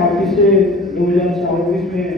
Party से 2024 में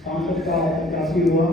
सांसद का प्रत्याशी हुआ।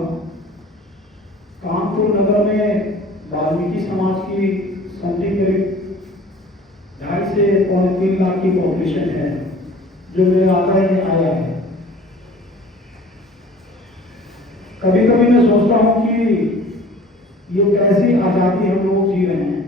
कानपुर नगर में वाल्मीकि समाज की समथिंग करीब 2.5 से 3 लाख की पॉपुलेशन है, जो मेरे आंकड़े में आया है। कभी कभी मैं सोचता हूं कि ये कैसी आजादी हम लोग जी रहे हैं।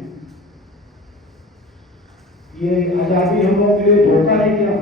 ये आजादी हम लोग के लिए धोखा है क्या?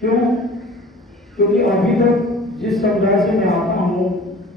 क्यों? क्योंकि अभी तक जिस समुदाय से मैं आता हूँ,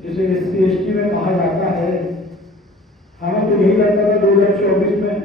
जिसे SC ST में कहा जाता है, हमें तो यही लगता था 2024 में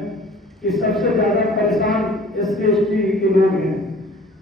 कि सबसे ज्यादा परेशान SC ST के लोग हैं।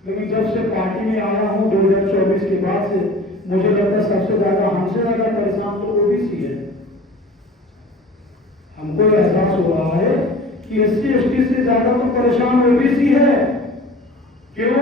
लेकिन जब से पार्टी में आया हूँ 2024 के बाद से, मुझे लगता है सबसे ज्यादा हमसे ज्यादा परेशान तो OBC है। हमको एहसास हो रहा है कि SC ST से ज्यादा तो परेशान OBC है। क्यों?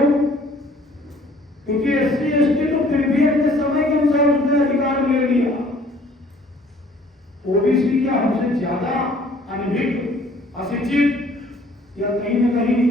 क्योंकि SC ST तो फिर भी अपने समय के अनुसार उसने अधिकार ले लिया। OBC क्या हमसे ज्यादा अनभिज्ञ, अशिक्षित या कहीं न कहीं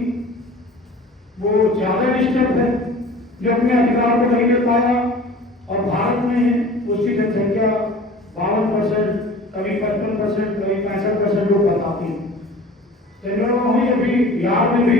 वो ज्यादा डिस्टर्ब है, जो अपने अधिकार को नहीं ले पाया? और भारत में उसकी जनसंख्या 52%, कभी 55%, कभी 65% लोग बताती हैं। अभी बिहार में भी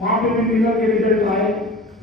वहां पे भी निकल के रिजल्ट आए,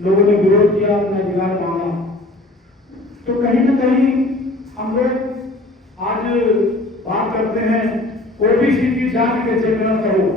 लोगों ने विरोध किया, अपना अधिकार मांगा। तो कहीं न कहीं हम लोग आज बात करते हैं OBC की जांच के जनगणना करो,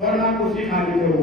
वरना कुर्सी खाली करो।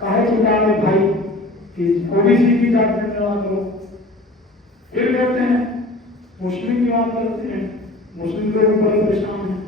काहे चिंता है भाई कि OBC की जांच जनगणना करो? फिर कहते हैं मुस्लिम की बात करते हैं, मुस्लिम लोग बड़े परेशान हैं।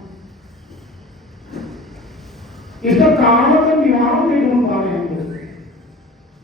इसका कारणों का निवारण नहीं ढूंढ पा रहे हैं लोग।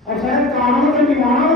और शायद कारणों का निवारण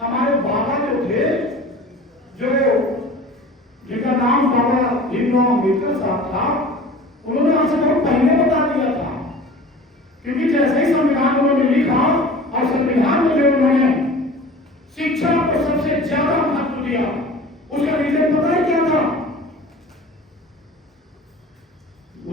हमारे बाबा जो थे, जो जिनका नाम बाबा भीमराव अम्बेडकर साहब था, उन्होंने आज से बहुत पहले बता दिया था। क्योंकि जैसे ही संविधान उन्होंने लिखा और संविधान में जो उन्होंने शिक्षा को सबसे ज्यादा महत्व दिया, उसका रीजन पता है क्या था?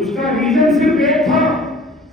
उसका रीजन सिर्फ एक था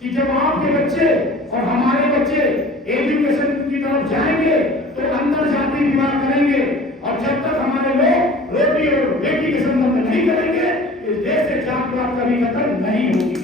कि जब आपके बच्चे और हमारे बच्चे एजुकेशन की तरफ जाएंगे तो अंतर जाति विवाह करेंगे, और जब तक हमारे लोग रोटी और बेटी के संबंध नहीं करेंगे, इस देश से जातिवाद कभी खत्म नहीं होगी।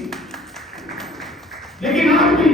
लेकिन आज भी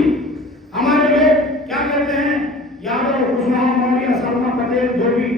हमारे लोग क्या कहते हैं? यादव, कुशवाहा, मौर्य, शर्मा, पटेल, धोबी,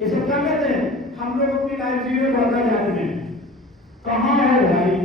ये सब क्या कहते हैं? हम लोग अपनी लाइफ जीने बढ़ता जाते हैं। कहाँ है भाई?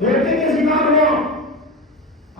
धोखे के शिकार हो,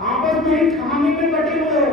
आपस में खामी में बटे हुए हो,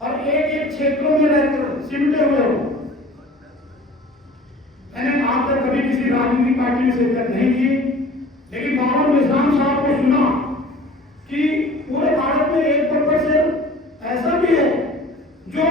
और एक एक क्षेत्रों में रहकर सिमटे हुए हो। मैंने आज तक कभी किसी राजनीतिक पार्टी में शिरकत नहीं की, लेकिन बाबा निजाम साहब को सुना कि पूरे भारत में 1% ऐसा भी है जो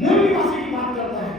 मूल निवासी की बात करता है।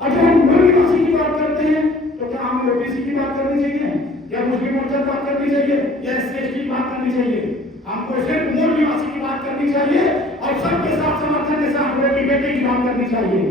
और जब हम मूल निवासी की बात करते हैं तो क्या हमें OBC की बात करनी चाहिए, या मुस्लिम मोर्चा की बात करनी चाहिए, या SC ST की बात करनी चाहिए? हमको सिर्फ मूल निवासी की बात करनी चाहिए और सबके साथ समर्थन के साथ बेटी बेटी की बात करनी चाहिए।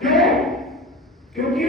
क्यों? क्योंकि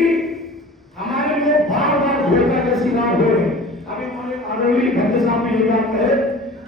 हमारे लोग बार बार धोखा का शिकार हो रहे हैं। अभी हमारे आरोली भक्त साहब ने ये बात कहे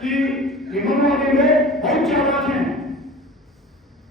कि इमामवादी लोग बहुत चालाक हैं,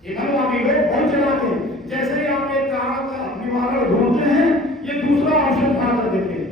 इमामवादी लोग बहुत चालाक हैं। जैसे ही आप एक कारण का निवारण ढूंढते हैं, ये दूसरा ऑप्शन खड़ा कर देते हैं।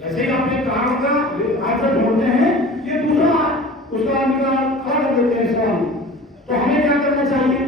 जैसे ही आप एक कारण का आंसर ढूंढते हैं, ये दूसरा उसका निकाल खड़ा कर देते हैं सवाल। तो हमें क्या करना चाहिए?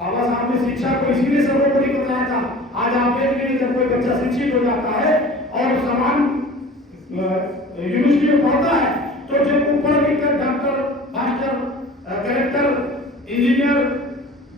बाबा साहब ने शिक्षा को इसीलिए सर्वोपरि बताया था। आज आप देख लीजिए, जब कोई बच्चा शिक्षित हो जाता है और समान यूनिवर्सिटी में पढ़ता है, तो जब ऊपर लिखकर डॉक्टर, मास्टर, कलेक्टर, इंजीनियर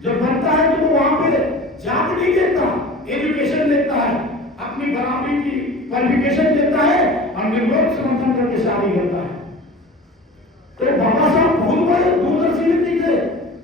जब बनता है, तो वो वहां पे जाति नहीं देखता, एजुकेशन देखता है, अपनी बराबरी की क्वालिफिकेशन देखता है, और निर्लोक समर्थन करके शादी करता है। तो बाबा साहब बहुत बड़े दूरदर्शी व्यक्ति थे,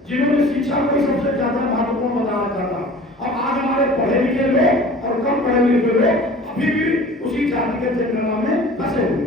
जिन्होंने शिक्षा को सबसे ज्यादा महत्वपूर्ण बताया जाता। और आज हमारे पढ़े लिखे लोग और कम पढ़े लिखे लोग अभी भी उसी जाति के जनगणना में फंसे हुए।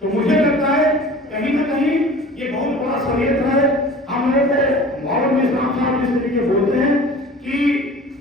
तो मुझे लगता है कहीं ना कहीं ये बहुत बड़ा षड्यंत्र है। हम लोग मोहम्मद इस्लाम साहब जिस तरीके बोलते हैं कि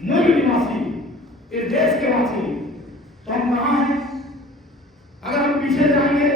मूल निवासी, इस देश के वासी, तो हम कहाँ हैं? अगर हम पीछे जाएंगे,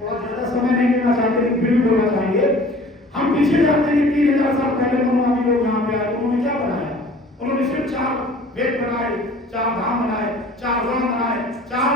थोड़ा ज्यादा समय नहीं लेना चाहते, फिर भी बोलना चाहेंगे, हम पीछे जाते कि 3000 साल पहले मनवादी लोग यहाँ पे आए, उन्होंने क्या बनाया? उन्होंने सिर्फ 4 वेद बनाए, 4 धाम बनाए, 4 वर्ण बनाए, 4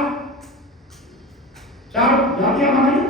जातियां बनाई,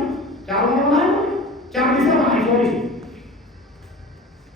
4 वर्ण बनाए, 4 दिशा बनाई। सॉरी,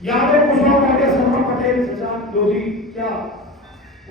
यादव, कुशवाहा, पाटिल, शर्मा, पटेल, सचान, लोधी, क्या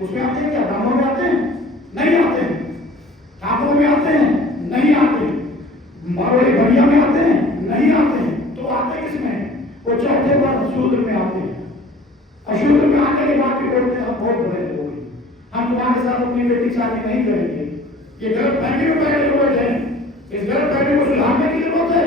उसमें आते हैं? क्या ब्राह्मण में आते हैं? नहीं आते हैं। ठाकुर में आते हैं? नहीं आते। मारवाड़ी भैया में आते हैं? नहीं आते हैं। तो आते किसमें? वो चौथे बार शूद्र में आते हैं। अशूद्र में आने के बाद भी बोलते हैं हम बहुत बड़े लोग हैं, हम तुम्हारे साथ अपनी बेटी शादी नहीं करेंगे। ये गलत फहमी में पहले लोग हैं। इस गलत फहमी को सुधारने की जरूरत है,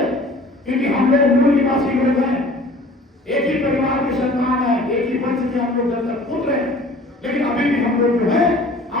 क्योंकि हम लोग मूल निवासी लोग हैं, एक ही परिवार के संतान हैं, एक ही वंश के हम लोग जब तक पुत्र हैं, लेकिन अभी भी हम लोग जो है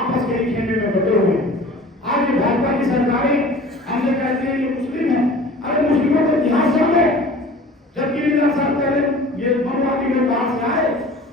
आपस के एक खेमे में बटे हुए हैं। आज ये भाजपा की सरकारें हमसे कहती है ये मुस्लिम है। अरे मुस्लिमों को इतिहास जानो, जब 3000 साल पहले ये मनवादी लोग बाहर से आए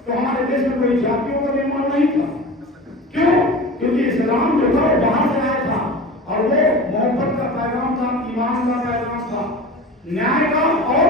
तो हमारे देश में कोई जातियों का निर्माण नहीं था। क्यों? क्योंकि इस्लाम जो था वो बाहर से आया था और वो मोहब्बत का पैगाम था, ईमान का पैगाम था, न्याय का और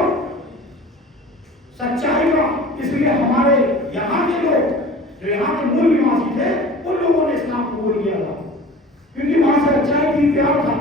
सच्चाई का। इसलिए हमारे यहाँ के लोग जो यहाँ के मूल निवासी थे उन लोगों ने इस्लाम कबूल किया था, क्योंकि वहां से सच्चाई थी, प्यार था।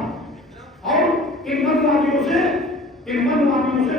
और इन मनवादियों से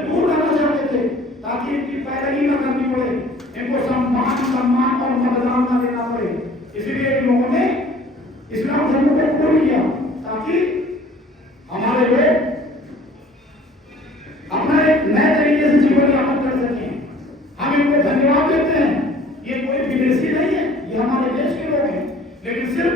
दूर रहना चाहते थे ताकि इनकी पैरवी न करनी पड़े, इनको सम्मान और मतदान न देना पड़े। इसलिए इन लोगों ने इस्लाम धर्म को कबूल किया ताकि हमारे लोग अपना एक नए तरीके से जीवन यापन कर सकें। हम इनको धन्यवाद देते हैं। ये कोई विदेशी नहीं है, ये हमारे देश के लोग हैं, लेकिन सिर्फ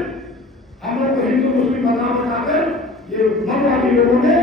हम लोग को हिंदू मुस्लिम बताकर ये मनवादी लोगों ने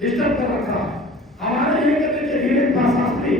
डिस्टर्ब कर रखा। हमारे ये कहते हैं धीरेन्द्र शास्त्री,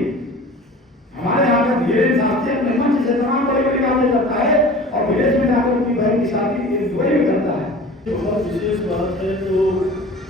हमारे यहाँ का धीरेन्द्र शास्त्री अपने मंच से तमाम बड़ी बड़ी बातें करता है और विदेश में जाकर उनकी बहन की शादी दुबई में करता है। बहुत विशेष बात है। तो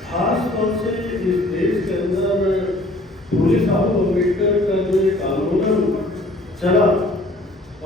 खास तौर से इस देश के अंदर फूले साहब अम्बेडकर का जो एक आंदोलन चला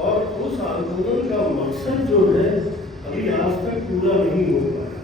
और उस आंदोलन का मकसद जो है अभी आज तक पूरा नहीं हो पाया।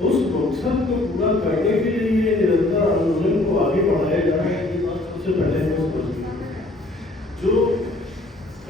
उस मकसद को पूरा करने के लिए निरंतर आंदोलन को आगे बढ़ाया जा रहा है। ये बात सबसे पहले मैं समझ जो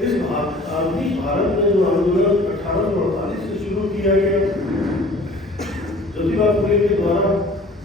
इस आधुनिक भारत में जो आंदोलन 1848 से शुरू किया गया, ज्योतिबा फुले के द्वारा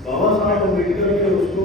बाबा साहब अम्बेडकर ने उसको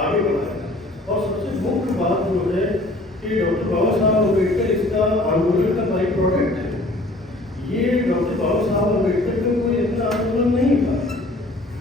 आगे बढ़ाया। और सबसे मुख्य बात जो है कि डॉक्टर बाबा साहब अम्बेडकर इसका आंदोलन का बाई प्रोडक्ट है। ये डॉक्टर बाबा साहब अम्बेडकर का कोई इतना आंदोलन नहीं था,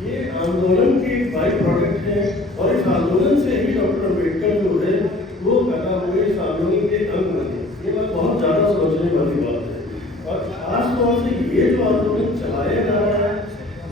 ये आंदोलन के बाई प्रोडक्ट है। और इस आंदोलन से ही डॉक्टर अम्बेडकर जो है वो पैदा हुए, इस आंदोलन के अंग बने। ये बात बहुत ज़्यादा सोचने वाली बात है। और खास तौर से ये जो आंदोलन चलाया जा रहा है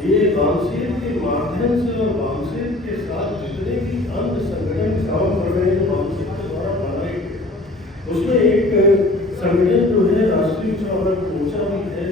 ये वामसेन के माध्यम से और वामसेन के साथ जितने भी अन्य संगठन काम कर रहे हैं वामसेन के द्वारा बनाए गए, उसमें एक संगठन जो है राष्ट्रीय किसान मोर्चा भी है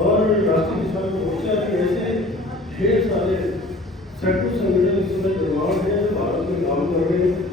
और राष्ट्रीय किसान मोर्चा के ऐसे ढेर सारे सैकड़ों संगठन इसमें निर्माण है, भारत में काम कर रहे हैं।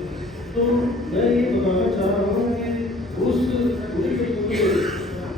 तो मैं ये बताना चाह रहा हूँ कि उस पूरे के पूरे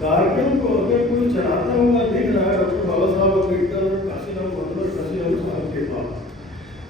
कार्यक्रम को अगर कोई चलाता हुआ दिख रहा है डॉक्टर बाबा साहब अम्बेडकर और काशीराम साहब के बाद,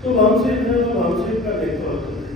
तो वामसेन है और वामसेन का नेतृत्व है।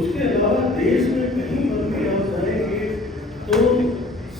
उसके अलावा देश में कहीं पर भी आप जाएंगे तो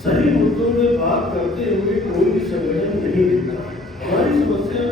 सही मुद्दों में बात करते हुए कोई भी संगठन नहीं दिखता। हमारी समस्या,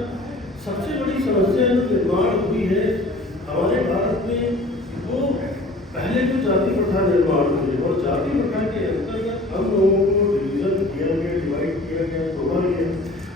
सबसे बड़ी समस्या जो निर्माण हुई है हमारे भारत में, वो पहले तो जाति प्रथा निर्माण हुई और जाति प्रथा के अंतर्गत हम लोगों को डिवीजन किया गया, डिवाइड किया गया, तोड़ा गया।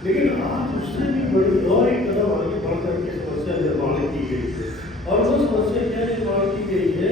लेकिन आज उससे भी बड़ी और एक कदम आगे बढ़ करके समस्या निर्माण की गई। और वो समस्या क्या निर्माण की गई है?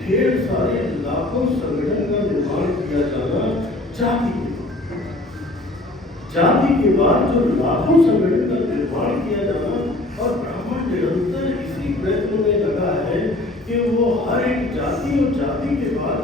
ढेर सारे लाखों संगठन का निर्माण किया जाना जाति के बाद जो लाखों संगठन का निर्माण किया जाना। और ब्राह्मण निरंतर इसी प्रयत्न में लगा है कि वो हर एक जाति और जाति के बाद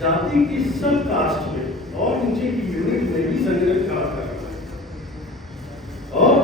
जाति की सब कास्ट में और नीचे की यूनिट में भी संगठन काम कर रहा है। और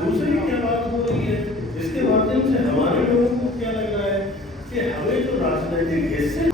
दूसरी क्या बात हो रही है, इसके माध्यम से हमारे लोगों को क्या लग रहा है कि हमें जो राजनीतिक हिस्से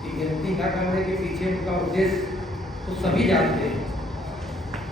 की गिनती न करने के पीछे उनका उद्देश्य तो सभी जानते हैं,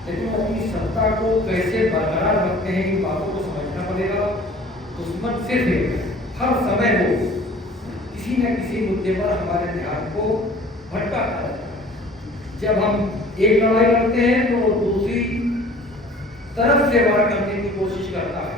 लेकिन अपनी सत्ता को कैसे बरकरार रखते हैं इन बातों को समझना पड़ेगा। दुश्मन सिर्फ हर समय वो किसी न किसी मुद्दे पर हमारे ध्यान को भटकाता है। जब हम एक लड़ाई लड़ते हैं तो वो दूसरी तरफ से वार करने की कोशिश करता है।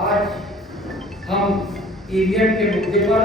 आज हम ईवीएम के मुद्दे पर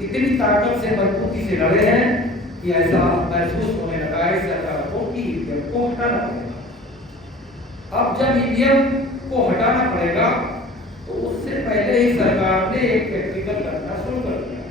इतनी ताकत से मजबूती से लड़े हैं कि ऐसा महसूस होने लगा है सरकार को कि ईवीएम को हटाना पड़ेगा। अब जब ईवीएम को हटाना पड़ेगा तो उससे पहले ही सरकार ने एक प्रैक्टिकल करना शुरू कर दिया।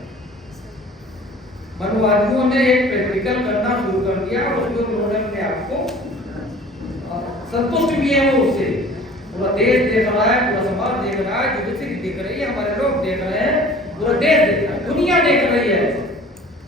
मनुवादियों ने एक प्रैक्टिकल करना शुरू कर दिया और उसमें उन्होंने अपने आप को संतुष्ट भी है। वो उससे पूरा देश देख रहा है, पूरा समाज देख रहा है, जुडिशरी देख रही है, हमारे लोग देख रहे हैं, पूरा देश देख रहा है, दुनिया देख रही है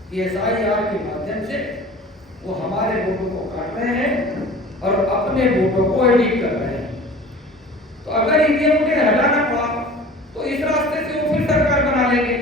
कि एसआईआर के माध्यम से वो हमारे वोटों को काट रहे हैं और अपने वोटों को एडिट कर रहे हैं। तो अगर ईवीएम को हटाना पड़ा तो इस रास्ते से वो फिर सरकार बना लेंगे।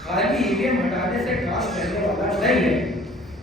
खाली ईवीएम हटाने से काम करने वाला नहीं है।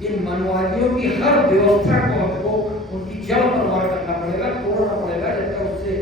इन मनवादियों की हर व्यवस्था को हमको उनकी जड़ पर वार करना पड़ेगा, तोड़ना पड़ेगा। जब तक उससे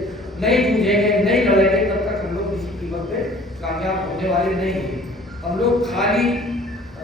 नहीं जूझेंगे, नहीं लड़ेंगे, तब तक हम लोग किसी कीमत पे कामयाब होने वाले नहीं हैं। हम लोग खाली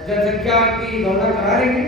जनसंख्या की गणना करा लेंगे,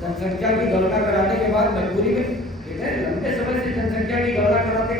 जनसंख्या की गणना कराने के बाद मजबूरी में लंबे समय से जनसंख्या की गणना कराते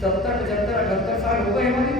70, 75, 78 साल हो गए हमारे,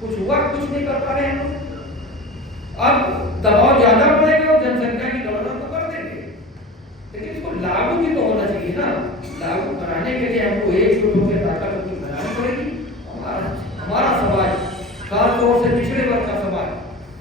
कुछ हुआ, कुछ नहीं कर पा रहे हम। अब दबाव ज्यादा पड़ेगा और जनसंख्या की गणना तो कर देंगे, लेकिन इसको लागू भी तो होना चाहिए ना। लागू कराने के लिए हमको एकजुट होकर ताकत की बनानी पड़ेगी। हमारा समाज, खासतौर से पिछड़े वर्ग का समाज,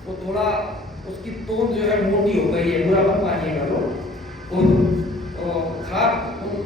वो थोड़ा उसकी तोंद जो है मोटी हो गई है, बुरा मत मानिएगा लोग।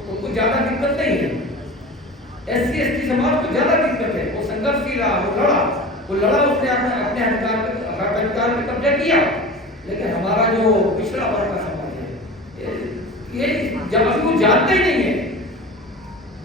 उनको ज्यादा दिक्कत नहीं है। एससी एसटी समाज को ज्यादा दिक्कत है। वो संघर्षशील रहा, वो लड़ा, उसने अपने अधिकार पे कब्जा किया। लेकिन हमारा जो पिछड़ा वर्ग का समाज है, ये जब अभी वो जानते ही नहीं है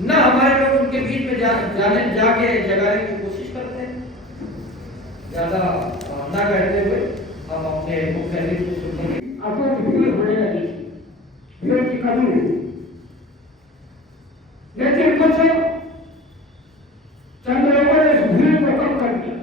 ना, हमारे लोग उनके बीच में जाके जगाने की कोशिश करते हैं। ज्यादा ना कहते हुए हम अपने मुख्य नीति को सुनने होने लगी, भीड़ की कमी नहीं। लेकिन कुछ चंद लोगों ने इस भीड़ को कम कर दिया।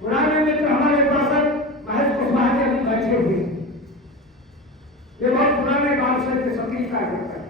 पुराने में तो हमारे उपासक महज कुशवाहा के अभी बैठे हुए, ये बहुत पुराने काल से सभी का करता है,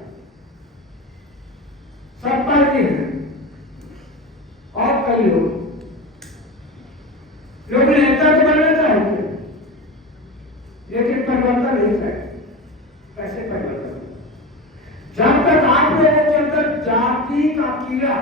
सब पार्टी है और कई लोग नेता तो बनना चाहते, लेकिन परिवर्तन नहीं चाहते। कैसे परिवर्तन? जब तक आप लोगों के अंदर जाति का कीड़ा,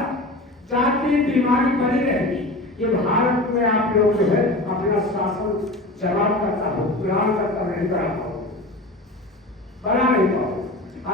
जाति बीमारी बनी रहेगी, ये भारत में आप लोग जो है अपना शासन जवाब करता हो, ग्रहण करता नहीं करा पाओ, बना नहीं पाओ।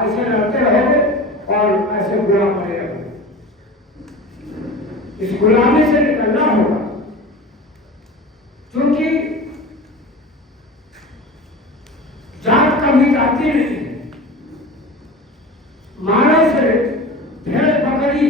ऐसे लड़ते रहोगे और ऐसे गुलाम बने रहोगे। इस गुलामी से निकलना होगा, क्योंकि जात कभी जाती नहीं। मानव से भेड़ बकरी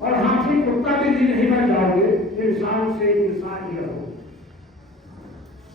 और हाथी कुत्ता भी नहीं बन जाओगे, इंसान से इंसान ही रहोगे।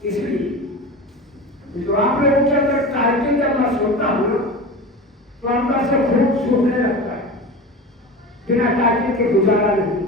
इसलिए जो आप लोगों के अंदर टाइटिल जब मैं सुनता हूं ना, तो अंदर से खूब सूखने लगता है। बिना टाइटिल के गुजारा नहीं।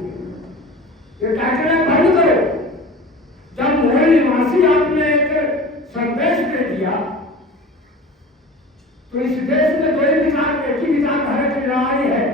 ये टाइटिल बंद करो। जब मूल निवासी आपने एक संदेश दे दिया, तो इस देश में दो ही विचार, एक ही विचारधारा की लड़ाई है,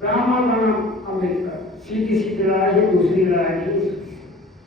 ब्राह्मण बनाम अम्बेडकर। सीधी सीधी लड़ाई है, दूसरी लड़ाई नहीं,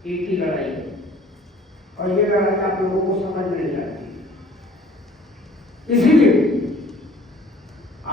एक ही लड़ाई है। और ये लड़ाई आप लोगों को समझ नहीं आती। इसीलिए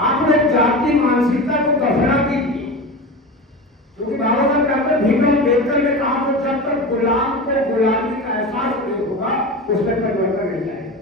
आप लोग जाति मानसिकता को दफना कीजिए, क्योंकि बाबा साहब डॉक्टर भीमराव अम्बेडकर ने कहा कि जब तक गुलाम को गुलामी का एहसास नहीं होगा, उस तक परिवर्तन नहीं जाएगा।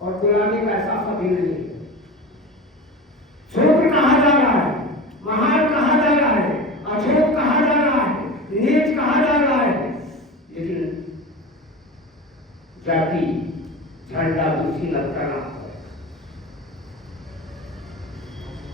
और गुलामी का एहसास अभी नहीं है। छोट कहा जा रहा है, महान कहा जा रहा है, अछूत कहा जा रहा है, नीच कहा जा रहा है, लेकिन जाति झंडा उसी लगता रहा।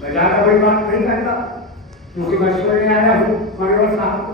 मैं ज्यादा बड़ी बात नहीं करता, क्योंकि मैं सुनने आया हूं मनोहर साहब को,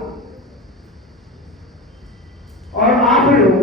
और आप लोग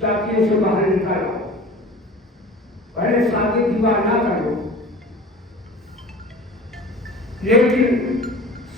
जातियों से बाहर निकालो, पहले शादी विवाह ना करो, लेकिन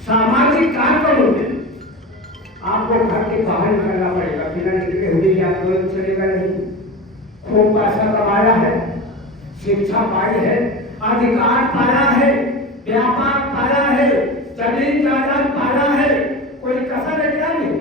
सामाजिक काम करोगे, आपको घर के बाहर निकलना पड़ेगा। बिना निकले हुए आंदोलन चलेगा नहीं। खूब पैसा कमाया है, शिक्षा पाई है, अधिकार पाया है, व्यापार पाया है, जमीन जायदाद पाया है, कोई कसर है क्या? नहीं।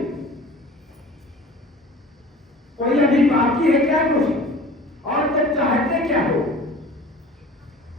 कोई अभी बाकी है क्या? कुछ और तुम चाहते क्या हो?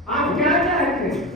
आप क्या चाहते हैं?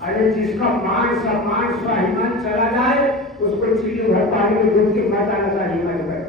अरे जिसका मान सम्मान स्वाभिमान चला जाए उसको चीजें भर पानी में डूब के मर जाना चाहिए। मन कर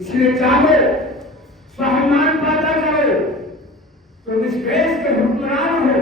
इसलिए चाहो स्वाभिमान पैदा करो तो इस देश के हुक्मरान हो।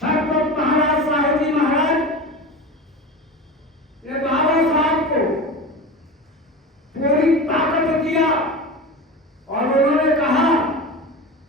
छत्रपति महाराज साहू जी महाराज ने बाबा साहब को पूरी ताकत दिया और उन्होंने कहा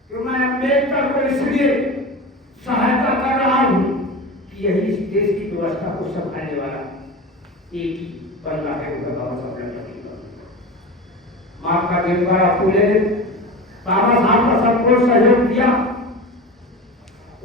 कि मैं अम्बेडकर को इसलिए सहायता कर रहा हूं कि यही इस देश की व्यवस्था को संभालने वाला एक ही बंदा है, उनका बाबा साहब ने माँ का दिन द्वारा फूले बाबा साहब का सबको सहयोग दिया।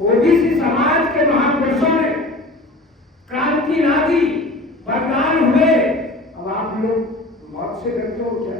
ओबीसी समाज के महापुरुषों ने क्रांति ला दी, बलिदान हुए। अब आप लोग मौत से डरते हो क्या?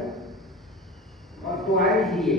मौत तो आएगी ही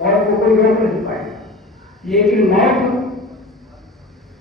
और वो कोई रोक नहीं पाएगा, लेकिन मौत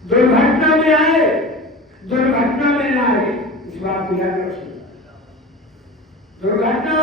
दुर्घटना में आए दुर्घटना में ना आए, इस बात को याद रखिए। दुर्घटना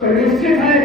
तो निश्चित है,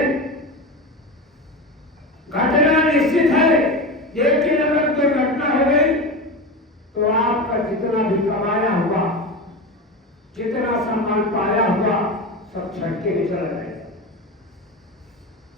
घटना निश्चित है, लेकिन अगर दुर्घटना हो गई तो आपका जितना भी कमाया हुआ, जितना सम्मान पाया हुआ, सब झटके में चला जाएगा।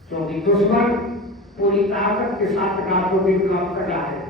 क्योंकि दुश्मन पूरी ताकत के साथ रातों दिन काम कर रहा है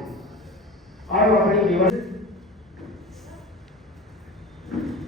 और अपनी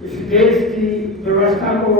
इस देश की व्यवस्था को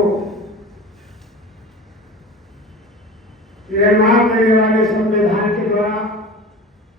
निर्माण करने वाले संविधान के द्वारा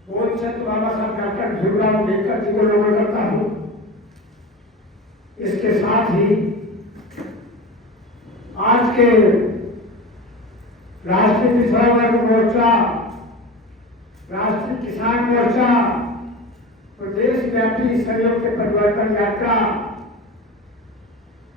पूज्य बाबा साहब डॉक्टर भीमराव अम्बेडकर जी को नमन करता हूँ। इसके साथ ही आज के राष्ट्रीय पिछड़ा वर्ग मोर्चा, राष्ट्रीय किसान मोर्चा, प्रदेश व्यापी सहयोग के परिवर्तन यात्रा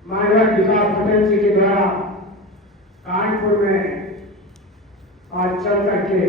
माननीय विकास पटेल जी के द्वारा कानपुर में आज चल करके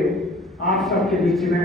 आप सबके बीच में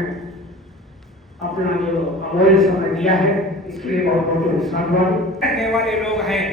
अपना जो अमूल्य समय दिया है, इसके लिए बहुत बहुत धन्यवाद। रहने वाले लोग हैं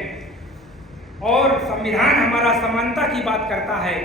और संविधान हमारा समानता की बात करता है।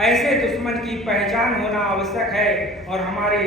ऐसे दुश्मन की पहचान होना आवश्यक है और हमारे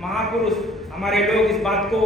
महापुरुष, हमारे लोग इस बात को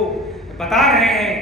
बता रहे हैं।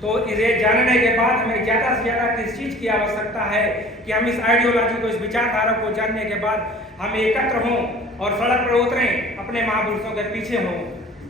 तो इसे जानने के बाद हमें ज़्यादा से ज़्यादा किस चीज़ की आवश्यकता है कि हम इस आइडियोलॉजी को, इस विचारधारा को जानने के बाद हम एकत्र हों और सड़क पर उतरें, अपने महापुरुषों के पीछे हों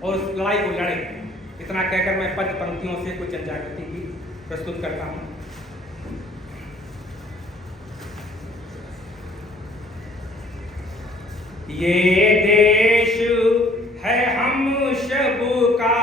और उस लड़ाई को लड़ें। इतना कहकर मैं पद पंक्तियों से कुछ जन जागृति की प्रस्तुत करता हूँ। ये देश है हम सबका,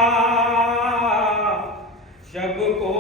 सबको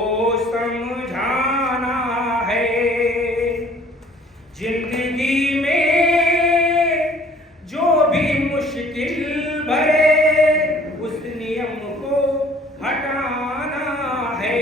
समझाना है। जिंदगी में जो भी मुश्किल भरे उस नियम को हटाना है।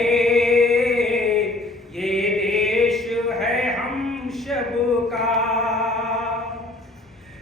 ये देश है हम सबका,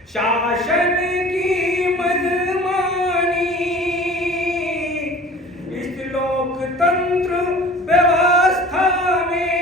शासन की मनमानी इस लोकतंत्र व्यवस्था में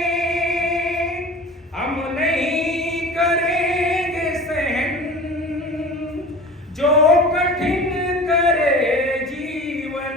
हम नहीं करेंगे सहन। जो कठिन करे जीवन,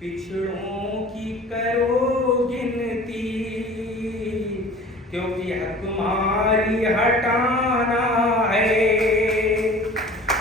पिछड़ों की करो गिनती, क्योंकि हक हमारी हटाना है।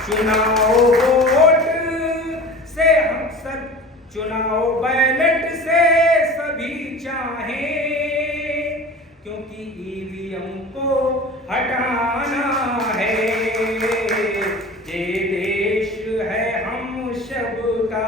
चुनाव वोट से हम सब, चुनाव बैलेट से सभी चाहें, क्योंकि ईवीएम को हटाना है। ये देश है हम सबका।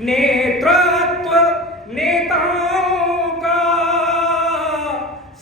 नेतृत्व नेताओं का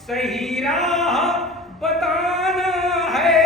सही राह बताना है,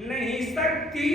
नहीं शक्ति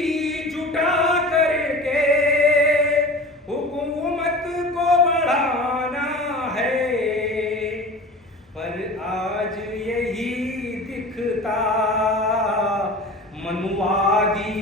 मनुवादी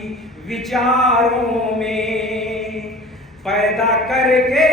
विचारों में पैदा करके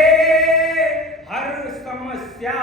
हर समस्या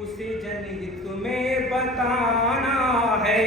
उसे जनहित में बताना है।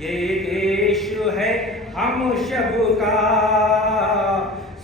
ये देश है हम सबका,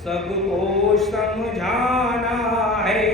सबको समझाना है।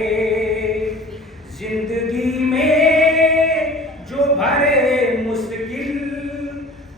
जिंदगी में जो भरे मुश्किल,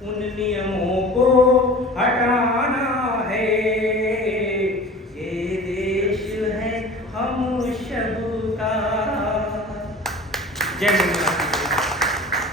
उन नियमों को हटाना है। ये देश है हम सबका। जय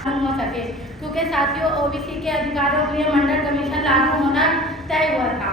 हो सके, क्योंकि साथियों ओबीसी के अधिकारों के लिए मंडल कमीशन लागू होना तय हुआ था,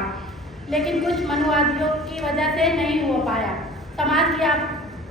लेकिन कुछ मनुवादियों की वजह से नहीं हो पाया। समाज की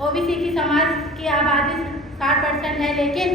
ओबीसी की समाज की आबादी 60% है, लेकिन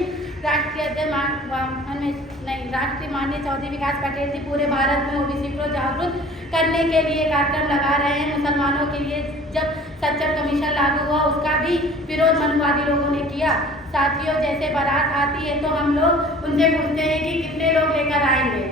राष्ट्रीय माननीय चौधरी विकास पटेल जी पूरे भारत में ओबीसी को जागरूक करने के लिए कार्यक्रम लगा रहे हैं। मुसलमानों के लिए जब सच्चर कमीशन लागू हुआ, उसका भी विरोध मनुवादी लोगों ने किया। साथियों, जैसे बारात आती है तो हम लोग उनसे पूछते हैं कि कितने लोग लेकर आएंगे,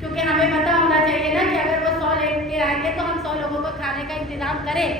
क्योंकि हमें पता होना चाहिए ना कि अगर वो 100 लेकर आएंगे तो हम 100 लोगों को खाने का इंतजाम करें।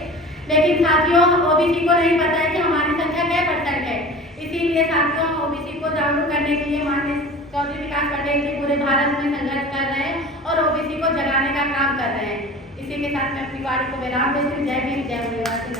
लेकिन साथियों, ओबीसी को नहीं पता है कि हमारी संख्या क्या % है। इसीलिए साथियों, हम ओबीसी को जागरूक करने के लिए माननीय चौधरी विकास पटेल जी पूरे भारत में संघर्ष कर रहे हैं और ओबीसी को जगाने का काम कर रहे हैं। इसी के साथ मैं अपनी वाणी को विराम देती हूँ। जय भीम, जय आदिवासी।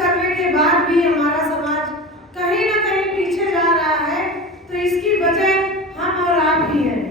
करने के बाद भी हमारा समाज कहीं ना कहीं पीछे जा रहा है, तो इसकी वजह हम और आप ही हैं।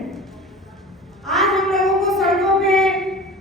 आज हम लोगों को सड़कों पे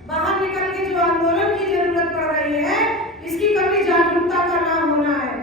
बाहर निकल के जो आंदोलन की जरूरत पड़ रही है, इसकी कभी जागरूकता करना होना है।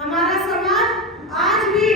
हमारा समाज आज भी,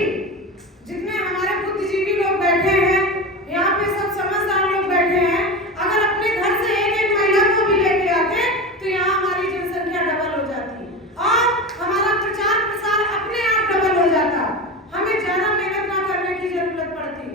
जितने हमारे बुद्धिजीवी लोग बैठे हैं, यहाँ पे सब समझदार लोग बैठे हैं, अगर अपने घर से एक महिला को भी लेके आते तो यहाँ हमारी जनसंख्या डबल हो जाती और हमारा प्रचार प्रसार अपने आप डबल हो जाता। हमें ज्यादा मेहनत ना करने की जरूरत पड़ती।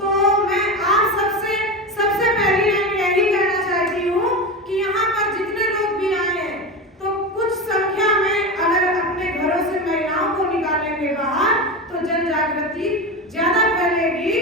तो मैं आप सबसे पहली लाइन यही कहना चाहती हूँ कि यहाँ पर जितने लोग भी आए हैं, तो कुछ संख्या में अगर अपने घरों से महिलाओं को निकालेंगे बाहर, तो जन जागृति ज्यादा फैलेगी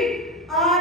और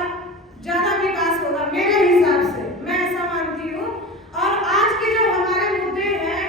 ज्यादा विकास होगा। मेरे हिसाब से मैं ऐसा मानती हूँ। और आज के जो हमारे मुद्दे हैं,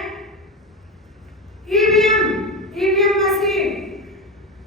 ईवीएम मशीन,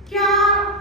क्या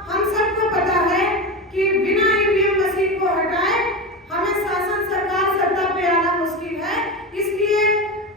हम सबको पता है कि बिना ईवीएम मशीन को हटाए हमें शासन सरकार सत्ता पे आना मुश्किल है। इसलिए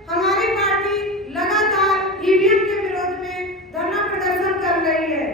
हमारी पार्टी लगातार ईवीएम के विरोध में धरना प्रदर्शन कर रही है।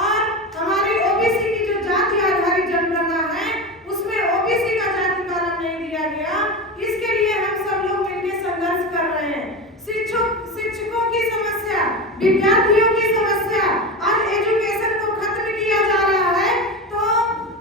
और हमारी ओबीसी की जो जाति आधारित जनगणना है, उसमें ओबीसी का जाति कानून नहीं दिया गया। इसके लिए हम सब लोग मिलकर संघर्ष कर रहे हैं। शिक्षकों की समस्या, विद्यार्थियों की समस्या, आज एजुकेशन को खत्म किया जा रहा है, तो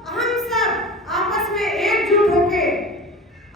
हम सब आपस में एकजुट होके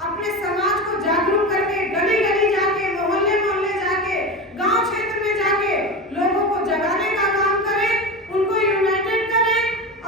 अपने समाज को जागरूक करके, गली गली जाके, मोहल्ले मोहल्ले जाके, गांव क्षेत्र में जाके लोगों को जगाने का काम करें, उनको यूनाइटेड करें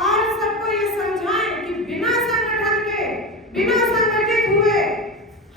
और सबको ये समझाएं कि बिना संगठन के, बिना संगठित हुए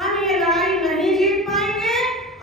हम ये लड़ाई नहीं जीत पाएंगे।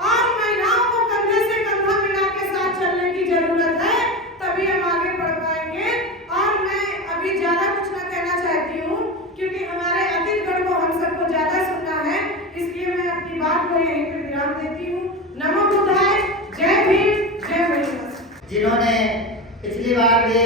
और महिलाओं को कंधे से कंधा मिला के साथ चलने की जरूरत है, तभी हम आगे बढ़ पाएंगे। और मैं अभी ज्यादा कुछ ना कहना चाहती हूँ, क्योंकि हमारे अतीतगढ़ को हम सबको ज्यादा सुनना है, इसलिए मैं अपनी बात को यहीं पर विराम देती हूँ। नमो बुद्धाय, जय भीम, जय महिला। जिन्होंने पिछली बार भी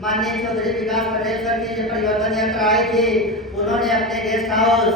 माननीय चौधरी विकास पटेल सर की जो परिवर्तन यात्रा आई थी, उन्होंने अपने गेस्ट हाउस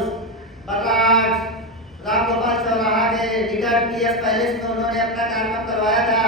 बरलाट रामगोपाल चौराहा के निकट पीएस पैलेस में उन्होंने अपना कार्यक्रम करवाया था।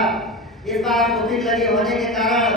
इस बार कोविड लगी होने के कारण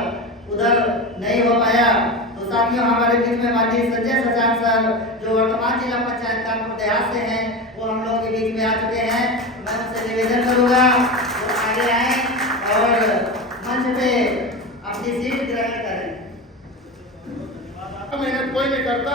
उधर नहीं हो पाया। तो साथियों, हमारे बीच में माननीय संजय सचान सर, जो वर्तमान जिला पंचायत कानपुर देहात से हैं, वो हम लोगों के बीच में आ चुके हैं। मैं उनसे निवेदन करूंगा वो आगे आए और मंच पे अपनी सीट ग्रहण करें। मेहनत कोई नहीं करता।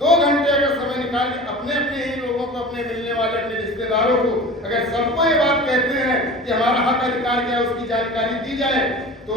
2 घंटे अगर समय निकाल के अपने ही लोगों को, अपने मिलने वाले अपने रिश्तेदारों को, अगर सबको ये बात कहते हैं कि हमारा हक अधिकार क्या है, उसकी जानकारी दी जाए, तो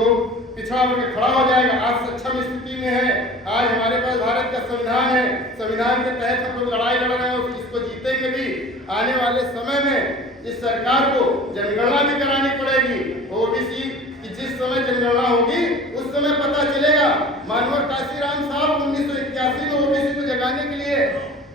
पिछड़ा होकर खड़ा हो जाएगा। आज सक्षम स्थिति में है। आज हमारे पास भारत का संविधान है, संविधान के तहत हम लोग लड़ाई लड़ रहे हैं और इसको जीतेंगे भी। आने वाले समय में इस सरकार को जनगणना भी करानी पड़ेगी। ओबीसी की जिस समय जनगणना होगी, उस समय पता चलेगा। मानवर काशीराम साहब 1981 में ओबीसी को जगाने के लिए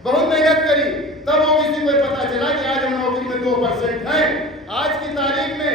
बहुत मेहनत करी, तब ओबीसी को पता चला कि आज हम नौकरी में 2% हैं। आज की तारीख में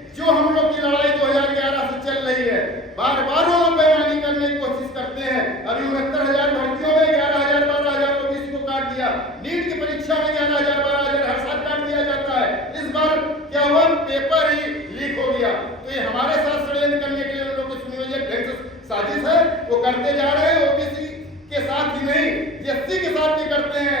जो हम लोग की लड़ाई 2011 से चल रही है, बार बार वो लोग बेईमानी करने की कोशिश करते हैं। अभी 69,000 भर्तियों में 11,000 12,000 ओबीसी को काट दिया। नीट की परीक्षा में 11,000 12,000 हर साल काट दिया जाता है। इस बार क्या हुआ, पेपर ही लीक हो गया। तो ये हमारे साथ षड्यंत्र करने के लिए उन लोग की सुनियोजित ढंग से साजिश है, वो करते जा रहे हैं। ओबीसी के साथ ही नहीं, एससी के साथ भी करते हैं,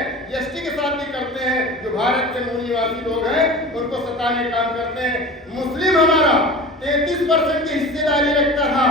एसटी के साथ भी करते हैं। जो भारत के मूल निवासी लोग हैं उनको सताने काम करते हैं। मुस्लिम हमारा 33% की हिस्सेदारी रखता था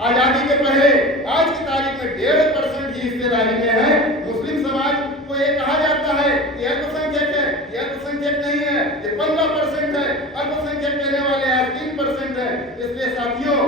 आजादी के पहले, आज की तारीख में 1.5% की हिस्सेदारी में है। मुस्लिम समाज को ये कहा जाता है कि अल्पसंख्यक है, ये अल्पसंख्यक नहीं है, ये 15% है। अल्पसंख्यक कहने वाले आज 3% है। इसलिए साथियों,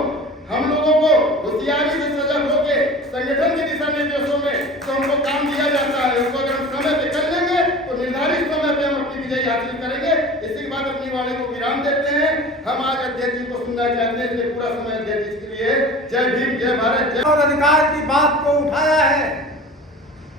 हम लोगों को होशियारी से सजग होकर संगठन के दिशा निर्देशों में तो हमको काम दिया जाता है, उसको अगर हम समय पे कर लेंगे तो निर्धारित समय पे हम अपनी विजय हासिल करेंगे। इसी के बाद अपनी वाणी को विराम देते हैं। हम आज अध्यक्ष जी को सुनना चाहते हैं, इसलिए पूरा समय अध्यक्ष जी के लिए। जय भीम, जय भारत, जय। और अधिकार की बात को उठाया है,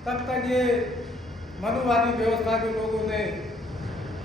तब तक ये मनुवादी व्यवस्था के लोगों ने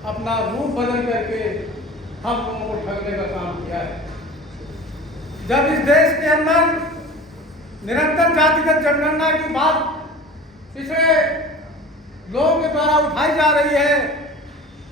अपना रूप बदल करके हम लोगों को ठगने का काम किया है। जब इस देश के अंदर निरंतर जातिगत जनगणना की बात पिछले लोगों के द्वारा उठाई जा रही है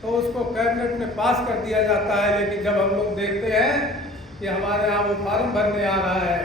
तो उसको कैबिनेट में पास कर दिया जाता है, लेकिन जब हम लोग देखते हैं कि हमारे यहाँ वो फार्म भरने आ रहा है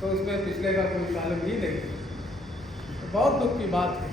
तो उसमें पिछले का कोई ताल्लुक ही नहीं। तो बहुत दुख की बात है।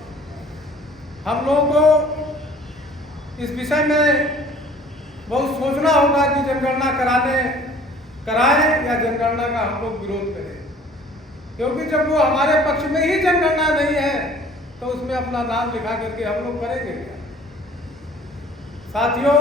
हम लोगों को इस विषय में बहुत सोचना होगा कि जनगणना कराएं या जनगणना का हम लोग विरोध करें, क्योंकि जब वो हमारे पक्ष में ही जनगणना नहीं है तो उसमें अपना नाम लिखा करके हम लोग करेंगे क्या। साथियों,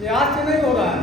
ये आज से नहीं हो रहा है,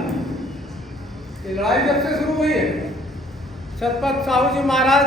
ये लड़ाई जब से शुरू हुई है। छत्रपति साहू जी महाराज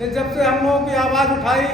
ने जब से हम लोगों की आवाज उठाई,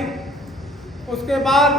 उसके बाद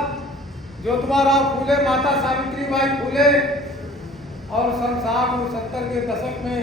ज्योतिबा राव फूले, माता सावित्रीबाई फूले और सन 60 और 70 के दशक में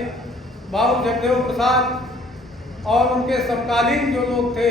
बाबू जगदेव प्रसाद और उनके समकालीन जो लोग थे,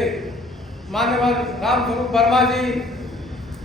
मान्यवर रामस्वरूप वर्मा जी,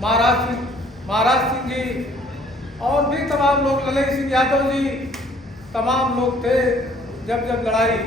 महाराज सिंह जी और भी तमाम लोग, ललित सिंह यादव जी, तमाम लोग थे। जब जब लड़ाई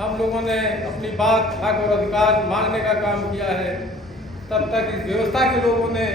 हम लोगों ने अपनी बात, हक और अधिकार मांगने का काम किया है, तब तक इस व्यवस्था के लोगों ने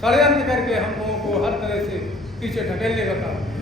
षड्यंत्र करके हम लोगों को हर तरह से पीछे ढकेलने का काम किया।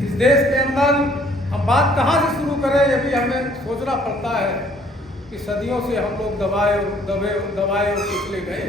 इस देश के अंदर हम बात कहाँ से शुरू करें, ये भी हमें सोचना पड़ता है कि सदियों से हम लोग दबाए और कुचले गए।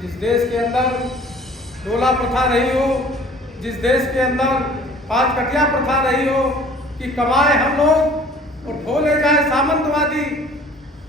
जिस देश के अंदर डोला प्रथा रही हो, जिस देश के अंदर 5 कटिया प्रथा रही हो कि कमाए हम लोग और ढो ले जाए सामंतवादी,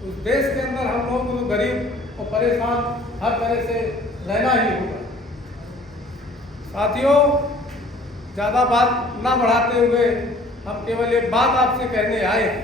उस देश के अंदर हम लोग तो गरीब और परेशान हर तरह से रहना ही होगा। साथियों, ज़्यादा बात ना बढ़ाते हुए हम केवल एक बात आपसे कहने आए हैं,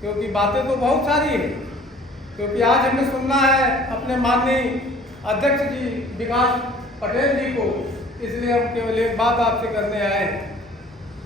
क्योंकि बातें तो बहुत सारी हैं। क्योंकि आज हमें सुनना है अपने माननीय अध्यक्ष जी विकास पटेल जी को, इसलिए हम केवल एक बात आपसे करने आए हैं।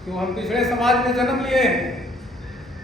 क्यों, हम पिछड़े समाज में जन्म लिए हैं,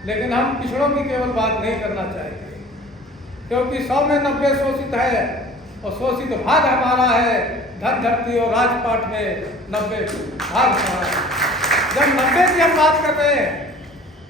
लेकिन हम पिछड़ों की केवल बात नहीं करना चाहते, क्योंकि 100 में 90 शोषित है और शोषित भाग हमारा है। धन धरती और राजपाट में 90 भाग हमारा है। जब 90 की हम बात कर रहे हैं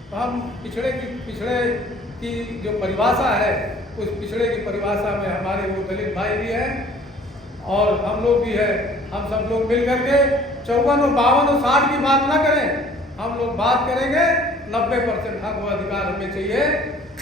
तो हम पिछड़े की जो परिभाषा है, उस पिछड़े की परिभाषा में हमारे वो दलित भाई भी हैं और हम लोग भी हैं। हम सब लोग मिल करके 54 और 52 और 60 की बात ना करें, हम लोग बात करेंगे 90% हक व अधिकार हमें चाहिए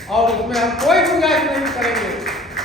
और उसमें हम कोई गुंजाइश नहीं करेंगे।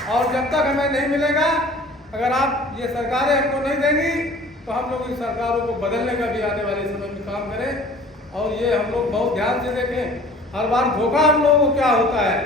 और जब तक हमें नहीं मिलेगा, अगर आप ये सरकारें हमको नहीं देंगी तो हम लोग इन सरकारों को बदलने का भी आने वाले समय में काम करें। और ये हम लोग बहुत ध्यान से देखें, हर बार धोखा हम लोगों को क्या होता है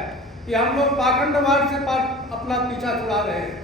कि हम लोग पाखंडवाद से अपना पीछा छुड़ा रहे हैं,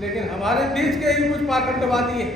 लेकिन हमारे बीच के ही कुछ पाखंडवादी हैं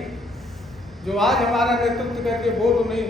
जो आज हमारा नेतृत्व करके वोट उन्हीं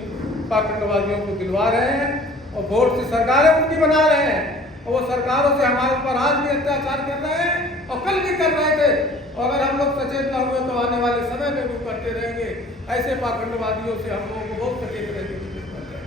पाखंडवादियों को दिलवा रहे हैं और वोट से सरकारें उनकी बना रहे हैं। और वो सरकारों से हमारे ऊपर आज भी अत्याचार कर रहे हैं और कल भी कर रहे थे। और अगर हम लोग सचेत न हुए तो आने वाले समय में भी करते रहेंगे। ऐसे पाखंडवादियों से हम लोगों को बहुत सचेत रहने की जरूरत है।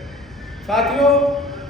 साथियों,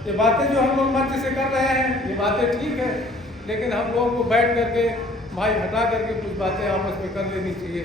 ये बातें जो हम लोग मंच से कर रहे हैं ये बातें ठीक है, लेकिन हम लोगों को बैठ करके माइक हटा करके कुछ बातें आपस में कर लेनी चाहिए,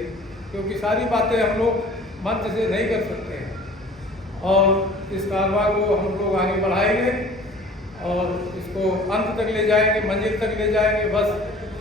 क्योंकि सारी बातें हम लोग मंच से नहीं कर सकते हैं। और इस कारवां को हम लोग आगे बढ़ाएंगे और इसको अंत तक ले जाएंगे, मंजिल तक ले जाएंगे। बस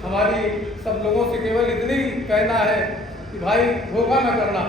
हमारी सब लोगों से केवल इतनी कहना है कि भाई धोखा न करना,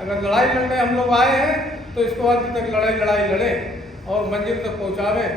अगर लड़ाई लड़ने हम लोग आए हैं तो इसको अंत तक लड़ाई लड़ें और मंजिल तक पहुंचावें।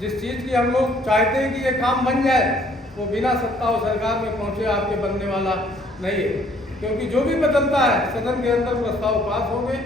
जिस चीज़ की हम लोग चाहते हैं कि ये काम बन जाए वो बिना सत्ता और सरकार में पहुंचे आपके बनने वाला नहीं है, क्योंकि जो भी बदलता है सदन के अंदर प्रस्ताव पास होंगे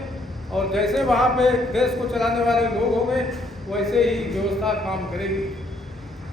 और जैसे वहाँ पे देश को चलाने वाले लोग होंगे वैसे ही व्यवस्था काम करेगी।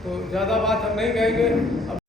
तो ज़्यादा बात हम नहीं कहेंगे। अब